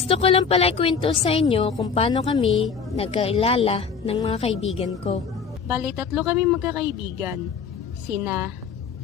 Gusto ko lang pala ikwento sa inyo kung paano kami nagkailala ng mga kaibigan ko. Bali, 3 kami magkakaibigan. Sina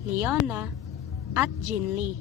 Leona at Jinly.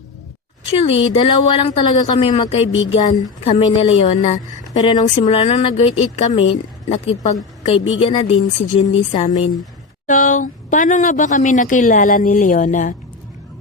Actually, 2 lang talaga kami magkaibigan, kami ni Leona. Pero nung simula nung nag-grade 8 kami, nakipagkaibigan na din si Jinly sa amin. So, paano nga ba kami nagkilala ni Leona?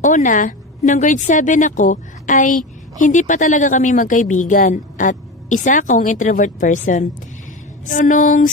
Una, nung grade 7 ako, ay hindi pa talaga kami magkaibigan at isa akong introvert person. So, nung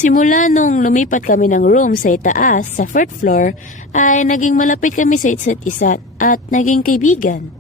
lumipat kami ng room sa itaas, sa 4th floor, ay naging malapit kami sa isa't isa at naging kaibigan.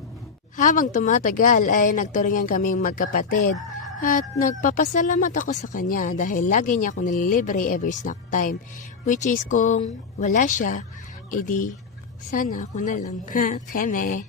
Habang tumatagal ay nagturingan kaming magkapatid at nagpapasalamat ako sa kanya dahil lagi niya ako nililibre every snack time. Which is kung wala siya, edi sana ako na lang. Keme.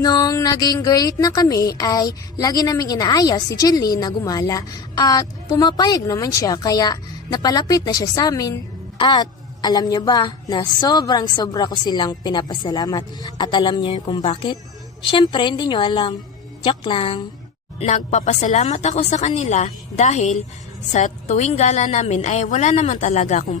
Nung naging grade na kami ay lagi naming inaayos si Jinly na gumala at pumapayag naman siya kaya napalapit na siya sa amin. At alam niyo ba na sobrang sobra ko silang pinapasalamat at alam niyo kung bakit? Syempre hindi niyo alam. Joke lang. Nagpapasalamat ako sa kanila dahil sa tuwing gala namin ay wala naman talaga akong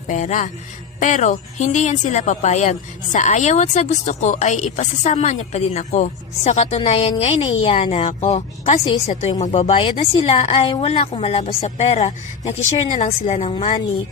pera. Pero, hindi yan sila papayag. Sa ayaw at sa gusto ko ay ipasasama niya pa din ako. Sa katunayan ngayon, naiiya na ako. Kasi sa tuwing magbabayad na sila ay wala akong malabas sa pera. Nakishare na lang sila ng money.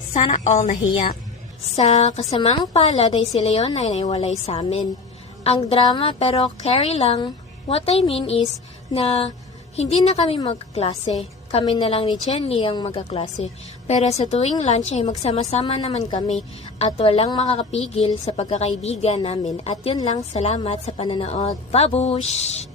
Sana all nahiya. Sa kasamang palad ay si Leon ay naiwalay sa amin. Ang drama pero carry lang. What I mean is na hindi na kami magkaklase. Kami na lang ni Jinly ang magkaklase. Pero sa tuwing lunch ay magsama-sama naman kami at walang makakapigil sa pagkakaibigan namin. At yun lang, salamat sa pananood. Babush!